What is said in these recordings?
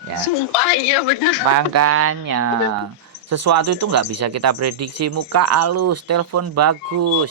Ya, Sumpah iya bener. makanya sesuatu itu nggak bisa kita prediksi. Muka halus, telepon bagus,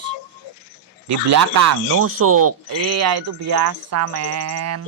di belakang nusuk. Iya, itu biasa, men.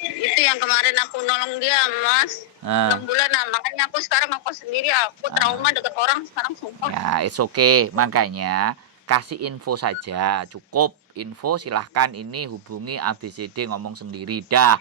Itu yang kemarin aku nolong dia, Mas. 6 Nah, bulan, nah makanya aku sekarang aku sendiri, aku trauma deket orang sekarang, sumpah. ya, it's okay. Makanya kasih info saja, cukup info. Silahkan ini hubungi ABCD, ngomong sendiri dah.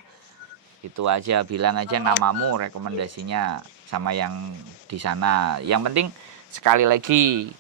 Itu aja, bilang aja namamu, rekomendasinya sama yang di sana. Yang penting sekali lagi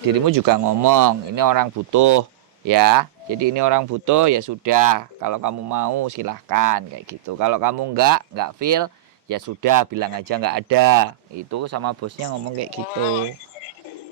dirimu juga ngomong, ini orang butuh ya. Jadi ini orang butuh, ya sudah. Kalau kamu mau silahkan kayak gitu. Kalau kamu nggak feel, ya sudah, bilang aja nggak ada. Itu sama bosnya ngomong kayak Oh, gitu.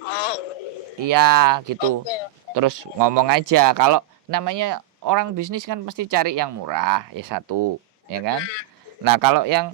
oh, Iya gitu. oke. Terus ngomong aja, kalau namanya orang bisnis kan pasti cari yang murah, ya satu, ya kan? Nah, kalau yang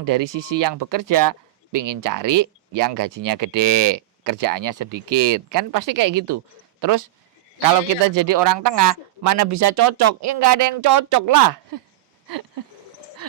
dari sisi yang bekerja pingin cari yang gajinya gede, kerjaannya sedikit, kan pasti kayak gitu. Terus Iya, kalau iya. kita jadi orang tengah, mana bisa cocok? Ya nggak ada yang cocok lah.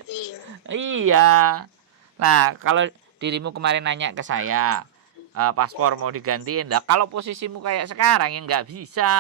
Iya. Iya. Nah, kalau dirimu kemarin nanya ke saya, paspor mau digantiin, lah kalau posisimu kayak sekarang ya nggak bisa.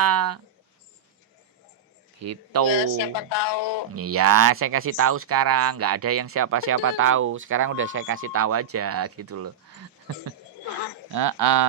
Gitu. Ya siapa tahu. Iya, saya kasih tahu sekarang, nggak ada yang siapa-siapa tahu. Sekarang udah saya kasih tahu aja gitu loh.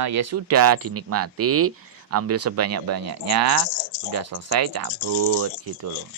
Ya sudah, dinikmati, ambil sebanyak-banyaknya, udah selesai cabut gitu loh.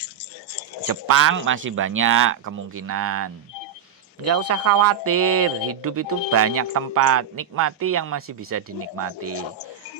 Jepang masih banyak kemungkinan. Nggak usah khawatir, hidup itu banyak tempat. Nikmati yang masih bisa dinikmati.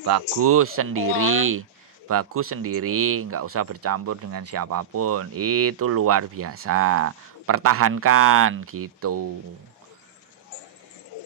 Bagus sendiri, bagus sendiri, nggak usah bercampur dengan siapapun. Itu luar biasa. Pertahankan gitu.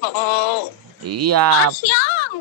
Oh, Iya, siang.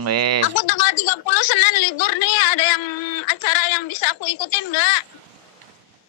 wes. Aku tanggal 30 Senin libur nih, ada yang acara yang bisa aku ikutin nggak?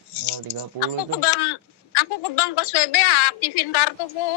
Tanggal 30 Aku itu. ke bank, aku ke bank POSBB aktifin kartuku.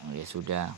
Oh, ya sudah.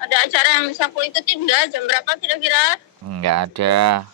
Ada acara yang bisa aku ikutin nggak? Jam berapa kira-kira? Nggak ada.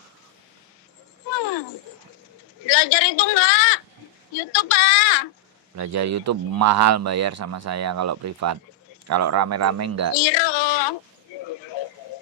Hmm, belajar itu nggak? YouTube Belajar YouTube mahal bayar sama saya kalau privat. Kalau rame-rame enggak. Biro,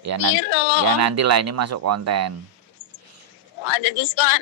Ya biro. nantilah, ini masuk konten. Oh, ada diskon.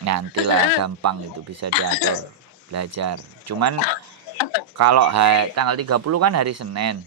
Nantilah, gampang itu, bisa diatur. Belajar. Cuman kalau tanggal 30 kan hari Senin.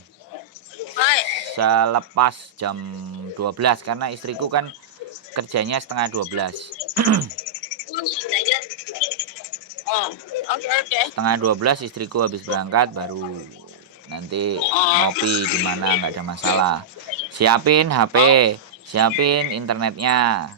Baik. Selepas jam 12 karena istriku kan kerjanya setengah 12. Oh, oke oke. Setengah 12 istriku habis berangkat, baru nanti Oh, ngopi di mana, nggak ada masalah. Siapin HP, oh, siapin internetnya.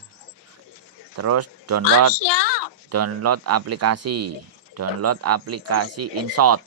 Terus download siap. download aplikasi. Download aplikasi InShot.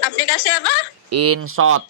Aplikasi apa? InShot.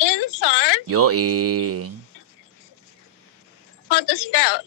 Insert. Yoi. How to spell?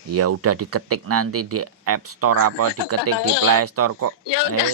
Ya udah, diketik nanti di App Store apa diketik di Play Store kok. Ya udah.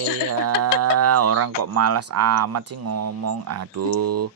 Orang kok malas amat sih ngomong. Aduh.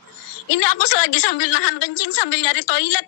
Ini aku lagi sambil nahan kencing sambil nyari toilet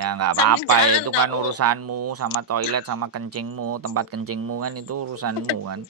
Ya nggak Sambil apa-apa, jalan itu kan tahu. urusanmu, sama toilet sama kencingmu, tempat kencingmu kan itu urusanmu kan.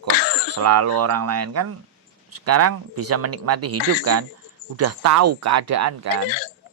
Kok selalu orang lain kan. Sekarang bisa menikmati hidup kan. Udah tahu keadaan kan.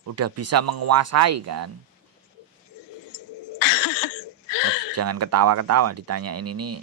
Udah bisa menguasai kan. Jangan ketawa-ketawa ditanyain ini.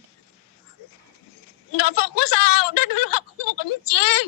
Nggak fokus udah dulu aku mau kencing.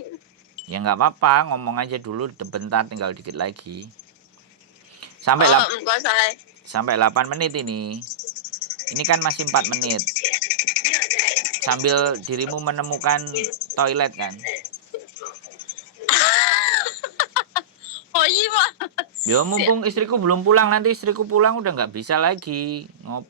Ya nggak apa-apa, ngomong aja dulu bentar, tinggal dikit lagi. Sampai Oh, enggak salah. sampai 8 menit ini. Ini kan masih 4 menit. Sambil dirimu menemukan toilet kan. Oh iya, Mas. Ya mumpung istriku belum pulang, nanti istriku pulang udah nggak bisa lagi. Oh,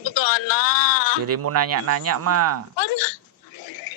betul anak. Dirimu nanya-nanya mah. Aduh.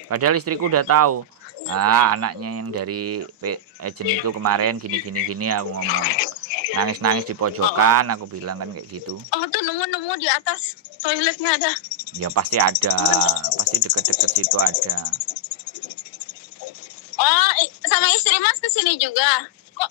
Padahal istriku udah tahu. Anaknya yang dari agent itu kemarin gini aku ngomong. Nangis-nangis di pojokan, aku bilang kan kayak gitu. Oh, tuh nemu di atas toiletnya ada. Ya pasti ada, pasti deket-deket situ ada. Oh, sama istri Mas kesini juga. Kok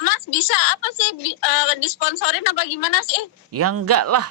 Mas bisa apa sih disponsorin apa gimana sih? Ya enggak lah.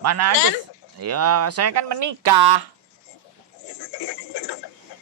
Mana ada Dan? Ya, saya kan menikah.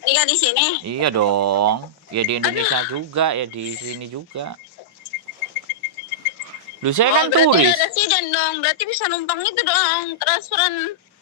Nikah di sini. Iya dong. Ya di Aduh. Indonesia juga, ya di sini juga. Lu saya Oh, kan berarti udah turis. residen dong. Berarti bisa numpang itu dong. Transferan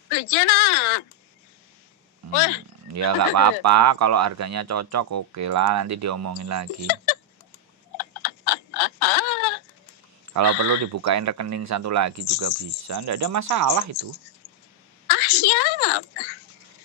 Lejana. Wah, Ya nggak apa-apa. Kalau harganya cocok, oke lah. Nanti diomongin lagi. Kalau perlu dibukain rekening satu lagi juga bisa. Nggak ada masalah itu. siap.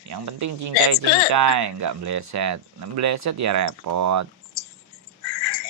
Yang penting That's good. cincai-cincai, nggak meleset. Nah, meleset ya repot.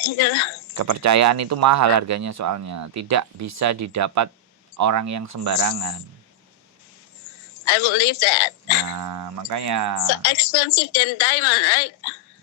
Itulah. Kepercayaan itu mahal harganya soalnya. Tidak bisa didapat orang yang sembarangan. I believe that. Nah, makanya. So expensive than diamond, right?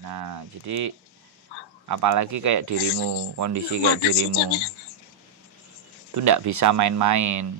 Nah, jadi apalagi kayak dirimu, kondisi kayak dirimu. Itu nggak bisa main-main.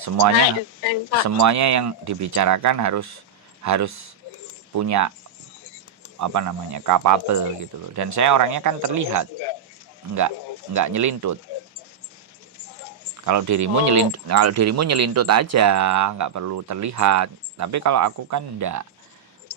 Semuanya yang dibicarakan harus punya apa namanya, capable gitu loh. Dan saya orangnya kan terlihat nggak nyelintut. Kalau dirimu nyelintut aja, nggak perlu terlihat. Tapi kalau aku kan enggak,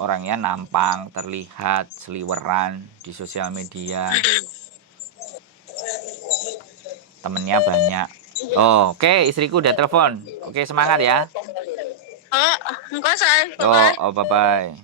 orangnya nampang, terlihat, seliweran di sosial media, temennya banyak. Oh, oke, istriku udah telepon. Oke, semangat ya. Oh, enggak saya. Bye bye.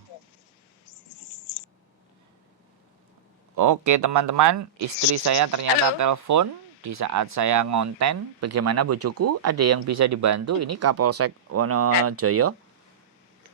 Oke teman-teman, istri saya ternyata Halo. telepon di saat saya ngonten. Bagaimana bojoku? Ada yang bisa dibantu? Ini Kapolsek Wonojoyo.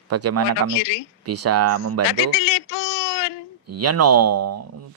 Bagaimana kami bisa membantu? Tapi telepon. Iya no,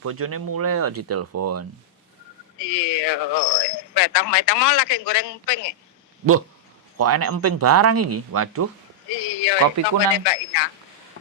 bojone mulai kok ditelepon. Iya, betang-betang mau lagi goreng emping. Boh, kok enek emping barang ini? Waduh, Iya,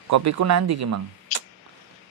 kopiku nanti gimang.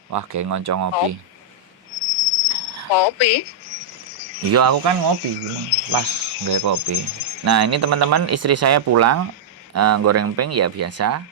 Wah, kayak ngoncong ngopi. Kopi? Iya, aku kan ngopi gimang. Pas nggak kopi. Nah, ini teman-teman, istri saya pulang goreng emping ya biasa.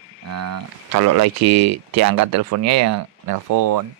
Kalau lagi diangkat teleponnya ya nelpon.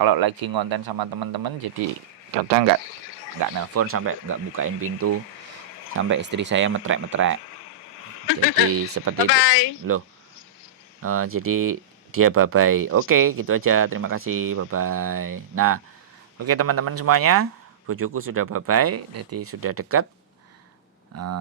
Kalau lagi ngonten sama teman-teman jadi kadang nggak nelpon sampai nggak bukain pintu sampai istri saya metrek-metrek. Jadi seperti itu. Loh. Jadi dia bye-bye. Oke, gitu aja. Terima kasih. Bye-bye. Nah, oke teman-teman semuanya. Bojoku sudah bye-bye. Jadi sudah dekat.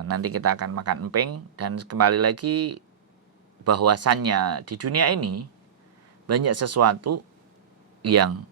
Nanti kita akan makan emping. Dan kembali lagi bahwasannya di dunia ini banyak sesuatu yang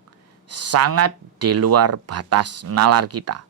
sangat di luar batas nalar kita.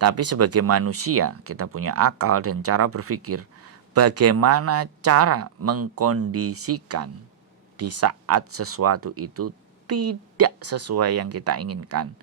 Tapi sebagai manusia kita punya akal dan cara berpikir. Bagaimana cara mengkondisikan di saat sesuatu itu tidak sesuai yang kita inginkan.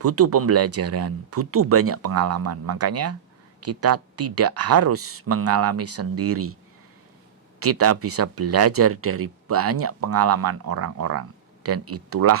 Butuh pembelajaran, butuh banyak pengalaman. Makanya kita tidak harus mengalami sendiri. Kita bisa belajar dari banyak pengalaman orang-orang. Dan itulah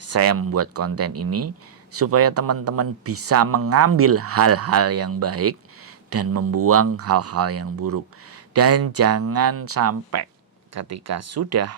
saya membuat konten ini supaya teman-teman bisa mengambil hal-hal yang baik dan membuang hal-hal yang buruk. Dan jangan sampai ketika sudah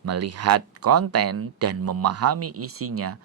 melihat konten dan memahami isinya,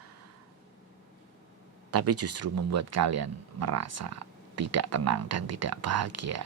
tapi justru membuat kalian merasa tidak tenang dan tidak bahagia.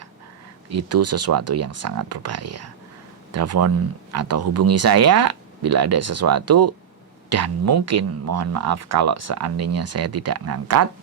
Itu sesuatu yang sangat berbahaya. Telepon atau hubungi saya bila ada sesuatu. Dan mungkin mohon maaf kalau seandainya saya tidak ngangkat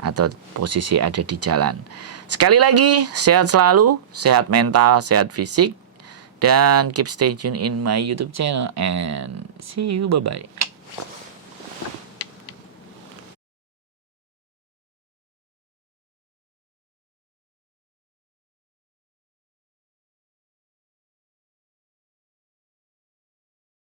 atau posisi ada di jalan. Sekali lagi, sehat selalu, sehat mental, sehat fisik, dan keep stay tune in my YouTube channel and see you, bye-bye.